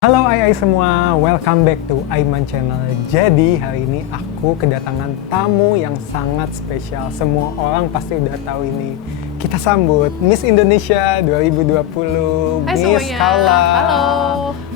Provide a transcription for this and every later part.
Halo ai semua, welcome back to Aiman Channel. Jadi hari ini aku kedatangan tamu yang sangat spesial. Semua orang pasti udah tahu ini. Kita sambut Miss Indonesia 2020, Hai Miss semuanya. Kala. Halo.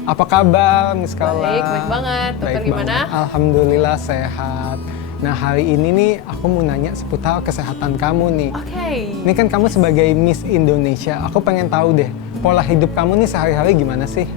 Apa kabar Miss Kala? Baik banget. Dokter Baik gimana? banget. Alhamdulillah sehat. Nah hari ini nih aku mau nanya seputar kesehatan kamu nih. Oke. Ini kan kamu sebagai Miss Indonesia, aku pengen tahu deh pola hidup kamu nih sehari-hari gimana sih?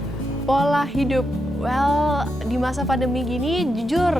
Pola hidup. Well, di masa pandemi gini jujur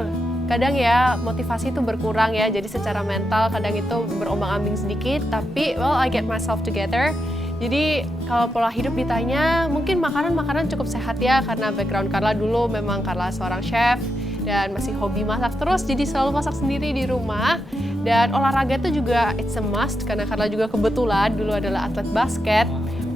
kadang ya motivasi itu berkurang ya. Jadi secara mental kadang itu berombang-ambing sedikit, tapi I get myself together. Jadi kalau pola hidup ditanya, mungkin makanan cukup sehat ya, karena background Carla dulu memang Carla seorang chef dan masih hobi masak terus, jadi selalu masak sendiri di rumah. Dan olahraga itu juga it's a must, karena Carla juga kebetulan dulu adalah atlet basket.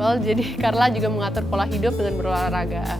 Jadi Carla juga mengatur pola hidup dengan berolahraga,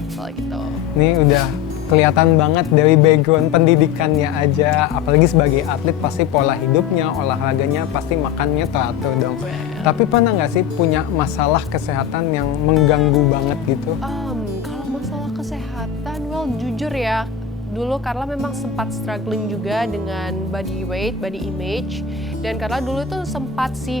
gitu. Ini udah kelihatan banget dari background pendidikannya aja, apalagi sebagai atlet pasti pola hidupnya, olahraganya pasti makannya teratur dong. Tapi pernah nggak sih punya masalah kesehatan yang mengganggu banget gitu? Kalau masalah kesehatan, jujur ya, dulu Carla memang sempat struggling juga dengan body weight, body image. Dan Carla dulu tuh sempat sih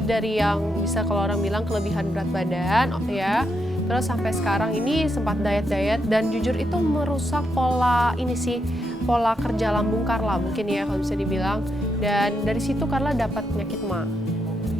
dari yang bisa kalau orang bilang kelebihan berat badan, ya. Terus sampai sekarang ini sempat diet dan jujur itu merusak pola pola kerja lambung Carla mungkin ya kalau bisa dibilang. Dan dari situ Carla dapat penyakit MA.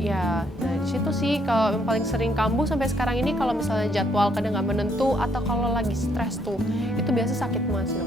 Ya, dari situ sih kalau yang paling sering kambuh sampai sekarang ini kalau misalnya jadwal kadang nggak menentu atau kalau lagi stres tuh, itu biasa sakit MA sih.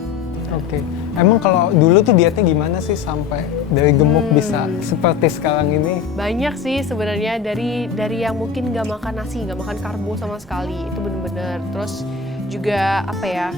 Oke. Emang kalau dulu tuh dietnya gimana sih sampai dari gemuk bisa seperti sekarang ini? Banyak sih sebenarnya dari yang mungkin nggak makan nasi, nggak makan karbo sama sekali, itu bener-bener. Terus juga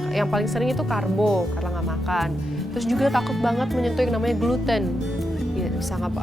yang paling sering itu karbo karena nggak makan. Terus juga takut banget menyentuh yang namanya gluten. Ya, bisa nggak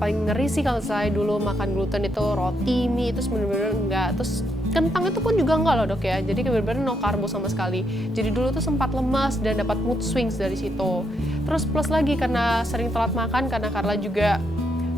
paling ngeri sih kalau saya dulu makan gluten itu roti, mie, terus bener-bener nggak. Terus kentang itu pun juga enggak loh dok ya, jadi benar-benar no karbo sama sekali. Jadi dulu tuh sempat lemas dan dapat mood swings dari situ. Terus plus lagi karena sering telat makan, karena Carla juga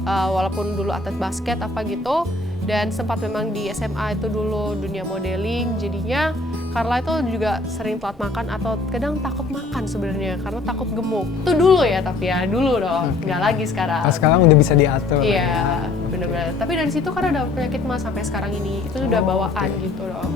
walaupun dulu atlet basket gitu, dan sempat memang di SMA itu dulu dunia modeling, jadinya Carla itu juga sering telat makan atau kadang takut makan sebenarnya karena takut gemuk. Itu dulu ya, tapi ya dulu dong, nggak lagi sekarang. Nah, sekarang udah bisa diatur. Iya, benar-benar. Tapi dari situ karena ada penyakit MA sampai sekarang ini, itu udah bawaan gitu dong.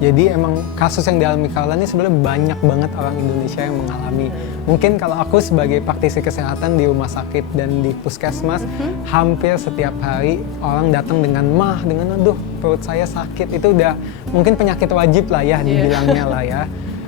Jadi emang kasus yang dialami Carla ini sebenarnya banyak banget orang Indonesia yang mengalami. Mungkin kalau aku sebagai praktisi kesehatan di rumah sakit dan di puskesmas, hampir setiap hari orang datang dengan aduh perut saya sakit. Itu udah mungkin penyakit wajib lah ya dibilangnya lah ya.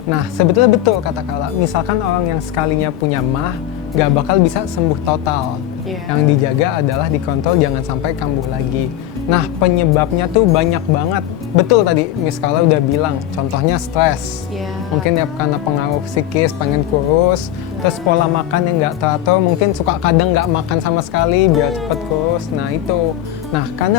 Nah sebetulnya betul kata Carla, misalkan orang yang sekalinya punya MA, gak bakal bisa sembuh total. Yang dijaga adalah dikontrol jangan sampai kambuh lagi. Nah penyebabnya tuh banyak banget. Betul tadi Miss Carla udah bilang, contohnya stres. Mungkin ya karena pengaruh psikis, pengen kurus. Terus pola makan yang nggak teratur, mungkin suka kadang nggak makan sama sekali biar cepet kurus. Nah itu. Nah karena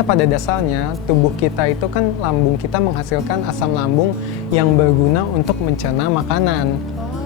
pada dasarnya tubuh kita itu kan lambung kita menghasilkan asam lambung yang berguna untuk mencerna makanan.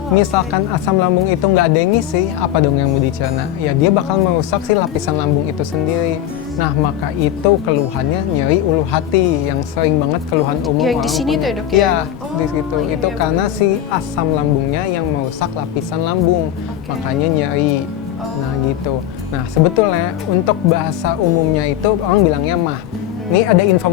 Misalkan asam lambung itu nggak ada yang ngisi, apa dong yang mau dicerna? Ya dia bakal merusak si lapisan lambung itu sendiri. Nah maka itu keluhannya nyeri ulu hati yang sering banget keluhan umum yang orang di sini punya. tuh ya dok? Iya, di situ. Itu karena si asam lambungnya yang merusak lapisan lambung, makanya nyeri. Nah gitu. Nah sebetulnya untuk bahasa umumnya itu orang bilangnya MAH. Ini ada info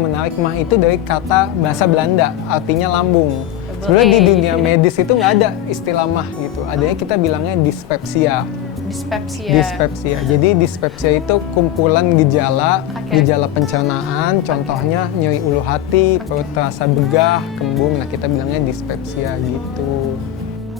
menarik, MAH itu dari kata bahasa Belanda, artinya lambung. Sebenarnya di dunia medis itu nggak ada istilah MAH gitu. Adanya kita bilangnya dispepsia. Dispepsia. Jadi dispepsia itu kumpulan gejala pencernaan, contohnya nyeri ulu hati, perut terasa begah, kembung. Nah kita bilangnya dispepsia gitu.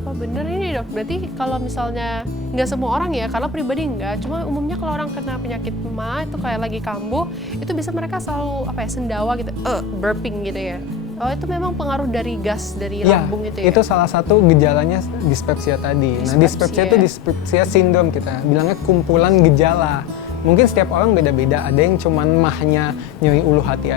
Apa bener ini dok? Berarti kalau misalnya nggak semua orang ya, kalau pribadi nggak, cuma umumnya kalau orang kena penyakit MA itu kayak lagi kambuh, itu bisa mereka selalu sendawa gitu, burping gitu ya. Oh itu memang pengaruh dari gas dari lambung itu ya? Itu salah satu gejalanya dispepsia tadi. Nah dispepsia itu dispepsia sindrom kita, bilangnya kumpulan gejala. Mungkin setiap orang beda-beda, ada yang cuman mahnya nyeri ulu hati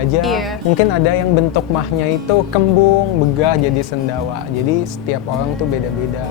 aja, mungkin ada yang bentuk mahnya itu kembung, begah, jadi sendawa. Jadi setiap orang tuh beda-beda.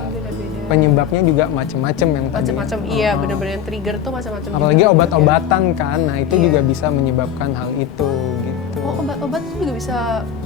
Penyebabnya juga macam-macam yang tadi. Macam-macam, iya benar-benar yang trigger tuh macam-macam. Apalagi obat-obatan kan, nah itu juga bisa menyebabkan hal itu gitu. Oh obat-obat itu juga bisa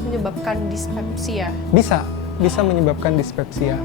menyebabkan dispepsia? Bisa. bisa menyebabkan dispepsia.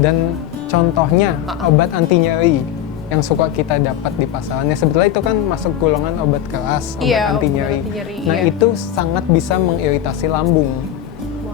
Dan contohnya obat anti nyeri yang suka kita dapat di pasaran. Ya sebetulnya itu kan masuk golongan obat keras, obat anti nyeri. Nah itu sangat bisa mengiritasi lambung.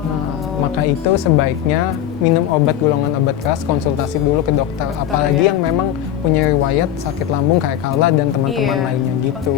Nah, maka itu sebaiknya minum obat golongan obat keras, konsultasi dulu ke dokter. Apalagi yang memang punya riwayat sakit lambung kayak Carla dan teman-teman lainnya gitu.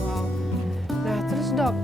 Wow. Nah terus dok,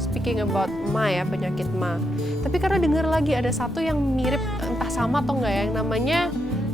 speaking about MA ya, penyakit MA. Tapi karena dengar lagi ada satu yang mirip, entah sama atau enggak ya, yang namanya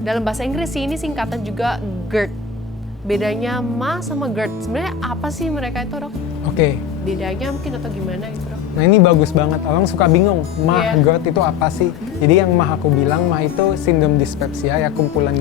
dalam bahasa Inggris sih ini singkatan juga GERD. Bedanya MA sama GERD, sebenarnya apa sih mereka itu dok? Oke. Bedanya mungkin atau gimana gitu dok? Nah ini bagus banget, orang suka bingung, MA, GERD itu apa sih? Jadi yang MA aku bilang, MA itu sindrom dispepsia ya, kumpulan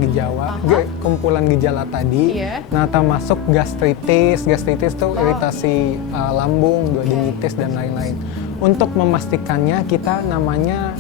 gejala tadi. Nah termasuk gastritis itu iritasi lambung, duodenitis dan lain-lain. Untuk memastikannya kita namanya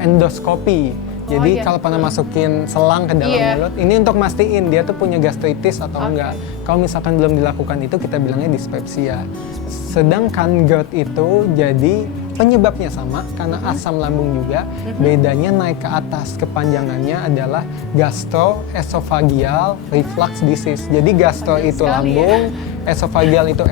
endoskopi. Jadi kalau pernah masukin selang ke dalam mulut, ini untuk mastiin dia tuh punya gastritis atau enggak. Kalau misalkan belum dilakukan itu, kita bilangnya dispepsia. Sedangkan GERD itu jadi penyebabnya sama karena asam lambung juga, bedanya naik ke atas. Kepanjangannya adalah gastroesophageal reflux disease. Jadi gastro itu lambung, esophageal itu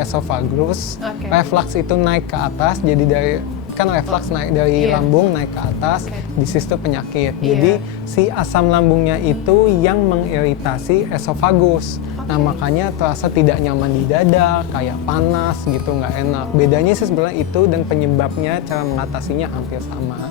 esophagus, reflux itu naik ke atas, jadi dari kan reflux naik dari lambung naik ke atas, disease itu penyakit. Jadi si asam lambungnya itu yang mengiritasi esofagus. Nah makanya terasa tidak nyaman di dada, kayak panas gitu, nggak enak. Bedanya sih sebenarnya itu dan penyebabnya, cara mengatasinya hampir sama.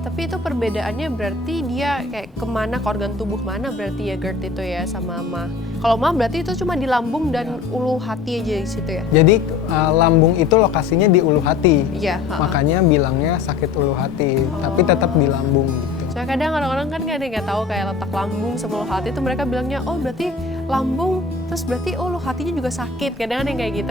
Tapi itu perbedaannya berarti dia kayak kemana, ke organ tubuh mana berarti ya GERD itu ya sama MA. Kalau MA berarti itu cuma di lambung dan ulu hati aja di situ ya? Jadi lambung itu lokasinya di ulu hati, makanya bilangnya sakit ulu hati, tapi tetap di lambung gitu. Soalnya kadang orang-orang kan nggak tahu kayak letak lambung sama ulu hati itu, mereka bilangnya oh berarti lambung terus berarti ulu hatinya juga sakit. Kadang ada yang kayak gitu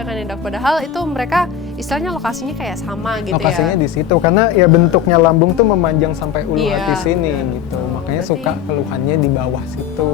kan ya dok, padahal itu mereka istilahnya lokasinya kayak sama gitu. Lokasinya di situ karena ya bentuknya lambung tuh memanjang sampai ulu hati sini gitu, makanya berarti suka keluhannya di bawah situ.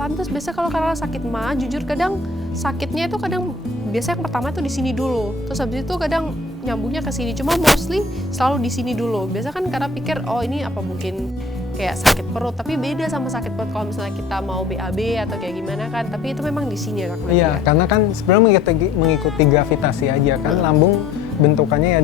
Pantes biasa kalau karena sakit MA, jujur kadang sakitnya itu kadang biasanya yang pertama itu di sini dulu, terus habis itu kadang nyambungnya ke sini, cuma mostly selalu di sini dulu. Biasa kan karena pikir oh ini apa mungkin kayak sakit perut, tapi beda sama sakit perut kalau misalnya kita mau BAB atau kayak gimana kan, tapi itu memang di sini ya. Iya, karena kan sebenarnya mengikuti gravitasi aja kan, lambung bentukannya ya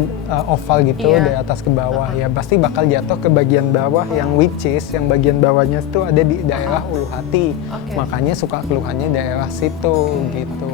oval gitu dari atas ke bawah, ya pasti bakal jatuh ke bagian bawah yang which is yang bagian bawahnya itu ada di daerah ulu hati, makanya suka keluhannya daerah situ gitu.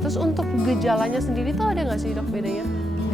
Terus untuk gejalanya sendiri tuh ada nggak sih dok bedanya?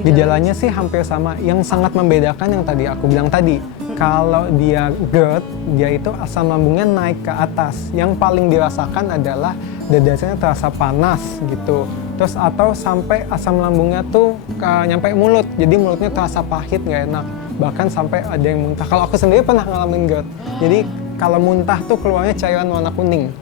Gejalanya sih hampir sama. Yang sangat membedakan yang tadi aku bilang tadi, kalau dia GERD, dia itu asam lambungnya naik ke atas. Yang paling dirasakan adalah dadanya terasa panas gitu. Terus atau sampai asam lambungnya tuh nyampe mulut, jadi mulutnya terasa pahit, nggak enak. Bahkan sampai ada yang muntah. Kalau aku sendiri pernah ngalamin GERD. Jadi kalau muntah tuh keluarnya cairan warna kuning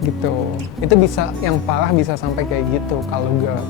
gitu. Itu bisa yang parah bisa sampai kayak gitu kalau GERD.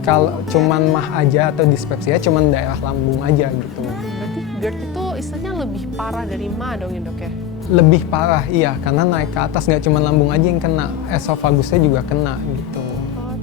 Kalau cuman MAH aja atau dispepsia cuman daerah lambung aja gitu. Berarti GERD itu istilahnya lebih parah dari MA dong ya dok ya? Lebih parah iya, karena naik ke atas nggak cuma lambung aja yang kena, esofagusnya juga kena gitu.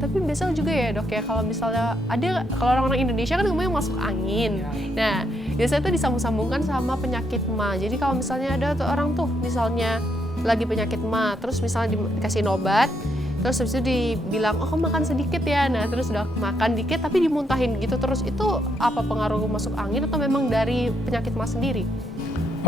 Tapi biasa juga ya dok ya, kalau misalnya ada, kalau orang-orang Indonesia kan ngomongnya masuk angin. Nah biasanya itu disambung-sambungkan sama penyakit MA. Jadi kalau misalnya ada orang tuh misalnya lagi penyakit MA, terus misalnya dikasih obat, terus habis itu dibilang, oh makan sedikit ya, nah terus udah makan dikit tapi dimuntahin gitu terus, itu apa pengaruh masuk angin atau memang dari penyakit MA sendiri?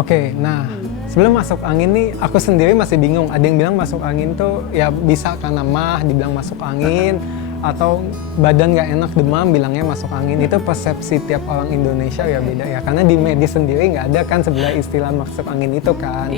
Oke, nah sebelum masuk angin nih aku sendiri masih bingung, ada yang bilang masuk angin tuh ya bisa karena MAH dibilang masuk angin, atau badan nggak enak demam bilangnya masuk angin. Itu persepsi tiap orang Indonesia ya beda ya, karena di medis sendiri nggak ada kan sebenarnya istilah masuk angin itu kan.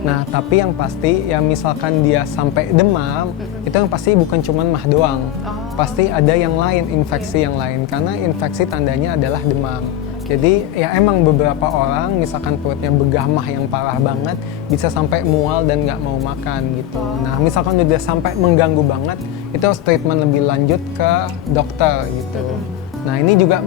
Nah tapi yang pasti ya misalkan dia sampai demam, itu yang pasti bukan cuma MAH doang, pasti ada yang lain, infeksi yang lain, karena infeksi tandanya adalah demam. Jadi ya emang beberapa orang misalkan perutnya begah MAH yang parah banget bisa sampai mual dan nggak mau makan gitu. Nah misalkan udah sampai mengganggu banget, itu harus treatment lebih lanjut ke dokter gitu. Nah ini juga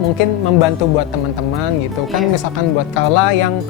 mungkin membantu buat teman-teman gitu kan, misalkan buat Carla yang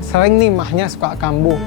sering nih MAH-nya suka kambuh.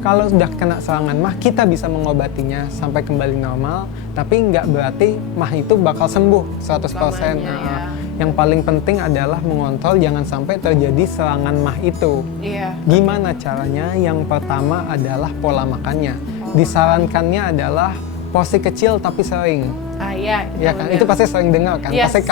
Kalau sudah kena serangan MAH, kita bisa mengobatinya sampai kembali normal, tapi nggak berarti MAH itu bakal sembuh 100%. yang paling penting adalah mengontrol jangan sampai terjadi serangan mah itu. Iya. Gimana caranya? Yang pertama adalah pola makannya. Disarankannya adalah porsi kecil tapi sering. Iya. Ya kan? Itu pasti sering dengar kan? Yes, Pasti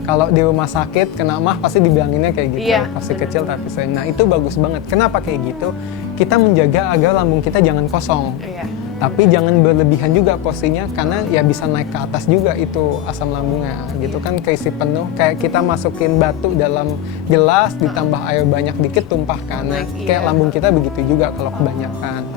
kalau di rumah sakit kena mah pasti dibilanginnya kayak gitu. Iya, Porsi benar. kecil tapi sering. Nah itu bagus banget. Kenapa kayak gitu? Kita menjaga agar lambung kita jangan kosong. Iya. Tapi jangan berlebihan juga porsinya karena ya bisa naik ke atas juga itu asam lambungnya gitu kan, keisi penuh kayak kita masukin batu dalam gelas ditambah air banyak dikit tumpah kan. Nah, Naik, kayak iya. lambung kita begitu juga kalau kebanyakan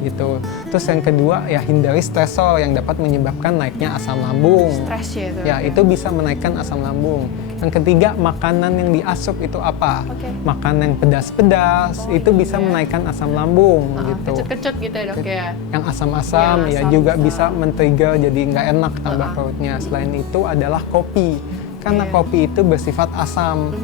gitu. Terus yang kedua ya hindari stresor yang dapat menyebabkan naiknya asam lambung. Stres ya itu. Ya itu bisa menaikkan asam lambung. Yang ketiga makanan yang diasup itu apa? Oke. Makanan yang pedas-pedas itu bisa iya. menaikkan asam lambung gitu. Kecut-kecut gitu ya dok ya. Yang asam-asam Yang ya asam-asam. juga bisa men-trigger jadi nggak enak tambah perutnya. Selain itu adalah kopi. Karena Iya. kopi itu bersifat asam.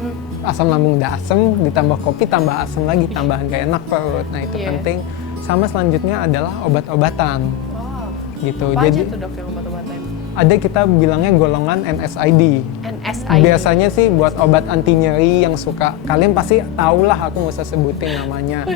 Asam lambung udah asam, ditambah kopi tambah asam lagi, tambahan nggak enak perut. Nah itu Iya. penting. Sama selanjutnya adalah obat-obatan Wow. gitu. Apa Jadi aja tuh dok yang obat-obatan? ada kita bilangnya golongan NSAID. NSAID. Biasanya sih buat obat anti nyeri yang suka, kalian pasti tahu lah, aku nggak usah sebutin namanya.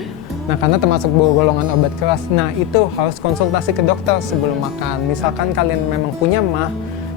Nah karena termasuk golongan obat keras. Nah itu harus konsultasi ke dokter sebelum makan. Misalkan kalian memang punya mah,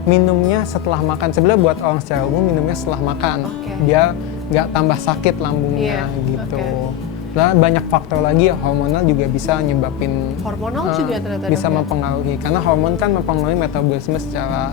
minumnya setelah makan. Sebenarnya buat orang secara umum minumnya setelah makan, Oke. biar nggak tambah sakit lambungnya Iya, gitu. oke. Nah banyak faktor lagi ya, hormonal juga bisa nyebabin Hormonal juga ternyata bisa dok ya? mempengaruhi karena hormon kan mempengaruhi metabolisme secara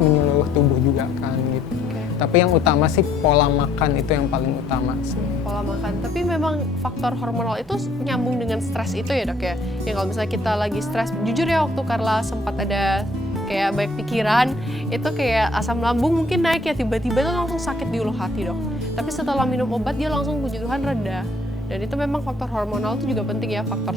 menyeluruh tubuh juga kan gitu. Oke. Tapi yang utama sih pola makan itu yang paling utama sih. Pola makan. Tapi memang faktor hormonal itu nyambung dengan stres itu ya dok ya? Ya kalau misalnya kita lagi stres, jujur ya waktu Carla sempat ada kayak banyak pikiran, itu kayak asam lambung mungkin naik ya, tiba-tiba tuh langsung sakit di uluh hati dok. Tapi setelah minum obat dia langsung puji Tuhan reda. Dan itu memang faktor hormonal itu juga penting ya, faktor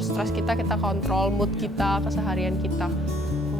stres kita kontrol mood kita, keseharian kita.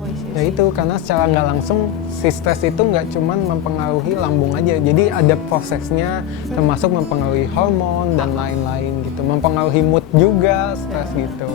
Oh, isi. Ya itu karena secara nggak langsung si stres itu nggak cuman mempengaruhi lambung aja, jadi ada prosesnya termasuk mempengaruhi hormon dan lain-lain gitu, mempengaruhi mood juga stres gitu.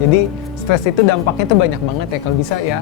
Jadi stres itu dampaknya tuh banyak banget ya, kalau bisa ya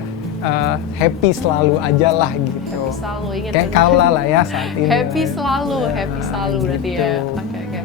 happy selalu aja lah gitu. Happy selalu, ingat Kayak ya. Carla lah ya saat ini. Happy lah. selalu, Ya, happy selalu berarti gitu. ya. Oke.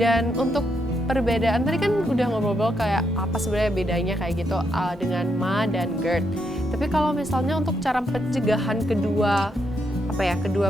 Dan untuk perbedaan tadi kan udah ngobrol-ngobrol kayak apa sebenarnya bedanya kayak gitu dengan Ma dan GERD. Tapi kalau misalnya untuk cara pencegahan kedua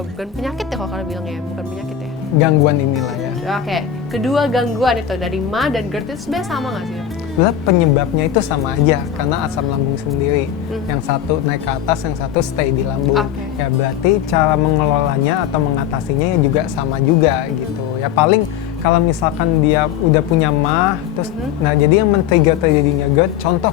bukan penyakit ya kalau kalian bilang ya, bukan penyakit ya. Gangguan inilah ya. Oke, kedua gangguan itu dari Ma dan GERD itu sebenarnya sama nggak sih? Sebenarnya penyebabnya itu sama aja karena asam lambung sendiri. Yang satu naik ke atas, yang satu stay di lambung. Oke. Ya berarti cara mengelolanya atau mengatasinya ya juga sama juga gitu. Ya paling kalau misalkan dia udah punya mah, terus nah jadi yang men-trigger terjadinya GERD, contoh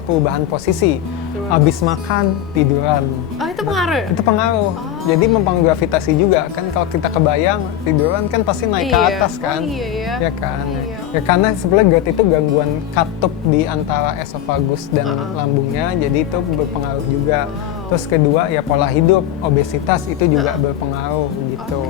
perubahan posisi. Habis makan tiduran. Oh itu pengaruh ya? Itu pengaruh. Jadi mempengaruhi gravitasi juga kan, kalau kita kebayang tiduran kan pasti naik ke Iya. atas kan. Oh iya ya. Ya kan. Iya. Ya karena sebenarnya GERD itu gangguan katup di antara esofagus dan lambungnya, jadi itu berpengaruh juga. Terus kedua ya pola hidup, obesitas itu juga berpengaruh gitu.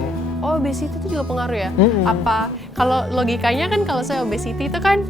Oh, obesity itu juga pengaruh ya? Mm-mm. Apa kalau logikanya kan kalau saya obesity itu kan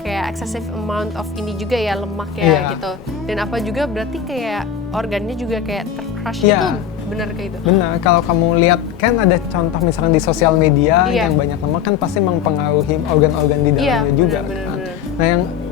kayak excessive amount of ini juga ya, lemak ya Iya. gitu. Dan apa juga berarti kayak organnya juga kayak tercrush Iya. gitu, bener kayak itu. Benar, kalau kamu lihat kan ada contoh misalkan di sosial media Iya. yang banyak lemak kan pasti mempengaruhi organ-organ di dalamnya Iya, juga benar, kan. benar. Nah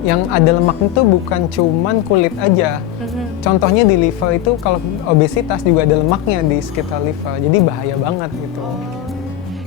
yang ada lemak itu bukan cuman kulit aja. Contohnya di liver itu kalau obesitas juga ada lemaknya di sekitar liver, jadi bahaya banget gitu.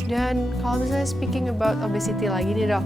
Dan kalau misalnya speaking about obesity lagi nih dok,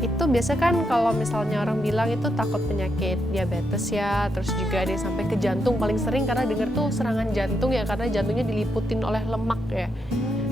itu biasa kan kalau misalnya orang bilang itu takut penyakit diabetes ya, terus juga ada yang sampai ke jantung, paling sering karena denger tuh serangan jantung ya, karena jantungnya diliputin oleh lemak ya.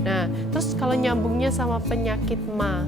Nah, terus kalau nyambungnya sama penyakit Ma,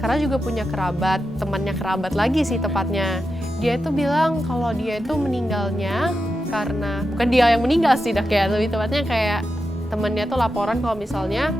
karena juga punya kerabat, temannya kerabat lagi sih tepatnya, dia itu bilang kalau dia itu meninggalnya karena, bukan dia yang meninggal sih dok ya, lebih tepatnya kayak temannya tuh laporan kalau misalnya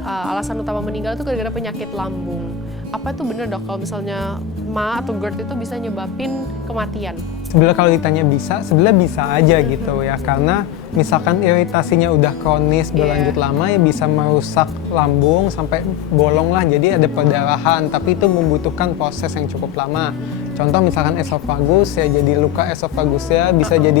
alasan utama meninggal itu gara-gara penyakit lambung. Apa itu benar dok kalau misalnya Ma atau GERD itu bisa nyebabin kematian? Sebenarnya kalau ditanya bisa, sebenarnya bisa aja gitu ya, karena misalkan iritasinya udah kronis berlanjut lama ya bisa merusak lambung sampai bolong lah, jadi ada perdarahan, tapi itu membutuhkan proses yang cukup lama. Contoh misalkan esofagus ya, jadi luka esofagusnya bisa jadi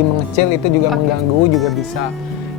mengecil, itu juga mengganggu juga bisa.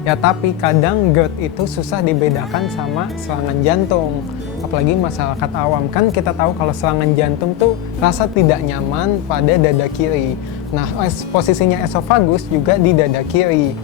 Ya tapi kadang GERD itu susah dibedakan sama serangan jantung. Apalagi masyarakat awam. Kan kita tahu kalau serangan jantung tuh rasa tidak nyaman pada dada kiri. Nah, posisinya esofagus juga di dada kiri.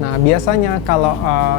Nah, biasanya kalau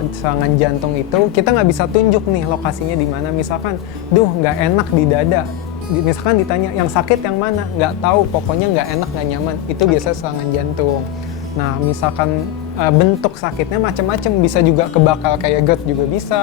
serangan jantung itu kita nggak bisa tunjuk nih lokasinya di mana. Misalkan, nggak enak di dada. Misalkan ditanya, yang sakit yang mana? Nggak tahu, pokoknya nggak enak, nggak nyaman. Itu biasa serangan jantung. Nah, misalkan bentuk sakitnya macam-macam, bisa juga kebakar kayak GERD juga bisa,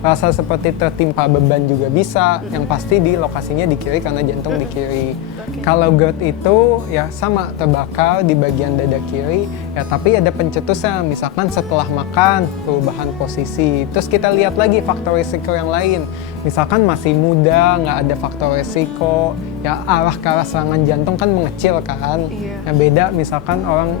rasa seperti tertimpa beban juga bisa, yang pasti di lokasinya di kiri karena jantung di kiri. Kalau GERD itu ya sama, terbakar di bagian dada kiri, ya tapi ada pencetusnya, misalkan setelah makan, perubahan posisi. Terus kita lihat lagi faktor risiko yang lain, misalkan masih muda, nggak ada faktor risiko, ya arah ke arah serangan jantung kan mengecil kan. Ya beda misalkan orang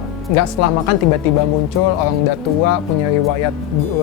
nggak setelah makan tiba-tiba muncul, orang udah tua, punya riwayat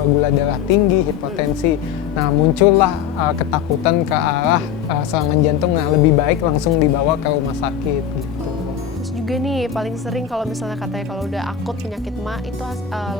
gula darah tinggi, hipertensi. Nah muncullah ketakutan ke arah serangan jantung, nah lebih baik langsung dibawa ke rumah sakit gitu. Terus juga nih paling sering kalau misalnya katanya kalau udah akut penyakit MA itu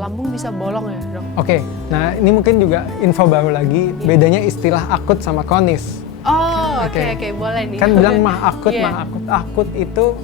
lambung bisa bolong ya dok? Oke, nah ini mungkin juga info baru lagi, bedanya istilah akut sama kronis. Oh oke, boleh nih. Kan bilang mah akut itu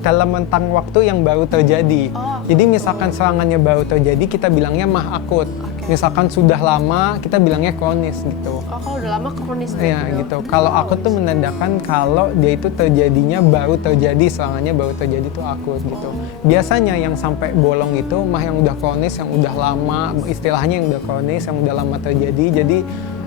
dalam rentang waktu yang baru terjadi. Jadi misalkan serangannya baru terjadi, kita bilangnya mah akut. Misalkan sudah lama, kita bilangnya kronis gitu. Oh, kalau udah lama kronis ya gitu. Kalau akut tuh menandakan kalau dia itu terjadinya baru terjadi, serangannya baru terjadi tuh akut gitu. Biasanya yang sampai bolong itu mah yang udah kronis, yang udah lama, istilahnya yang udah kronis, yang udah lama terjadi. Jadi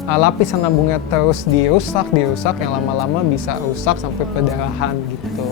lapisan lambungnya terus dirusak, yang lama-lama bisa rusak sampai perdarahan gitu.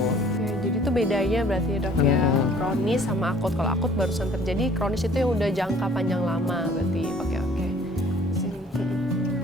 Itu bedanya berarti dok ya, kronis sama akut. Kalau akut barusan terjadi, kronis itu yang udah jangka panjang lama berarti. Oke.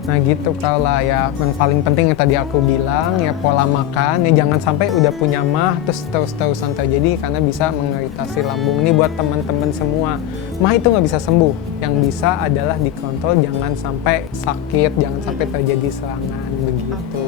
Nah gitu, kalau ya yang paling penting yang tadi aku bilang ya pola makan, ya jangan sampai udah punya MAH terus-terusan terjadi karena bisa mengiritasi lambung. Ini buat teman-teman semua, MAH itu nggak bisa sembuh, yang bisa adalah dikontrol, jangan sampai sakit, jangan sampai terjadi serangan begitu.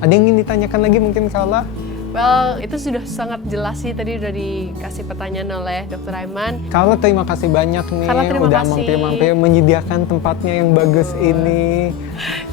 Ada yang ingin ditanyakan lagi mungkin Kaula? Well, itu sudah sangat jelas sih, tadi udah dikasih pertanyaan oleh Dr. Aiman. Kaula terima kasih banyak nih, udah mampir-mampir menyediakan tempatnya yang bagus ini.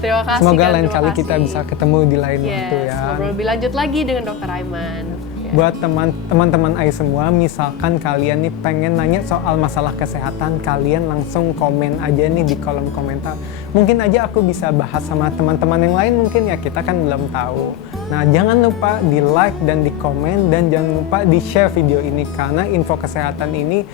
Terima kasih. Semoga lain kali kita bisa ketemu di lain waktu ya. Ngobrol lebih lanjut lagi dengan Dr. Aiman. Buat teman-teman AI semua, misalkan kalian nih pengen nanya soal masalah kesehatan, kalian langsung komen aja nih di kolom komentar. Mungkin aja aku bisa bahas sama teman-teman yang lain, mungkin ya kita kan belum tahu. Nah jangan lupa di like dan di komen, dan jangan lupa di share video ini karena info kesehatan ini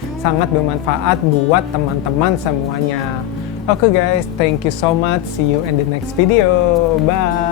sangat bermanfaat buat teman-teman semuanya. Oke guys, thank you so much. See you in the next video. Bye.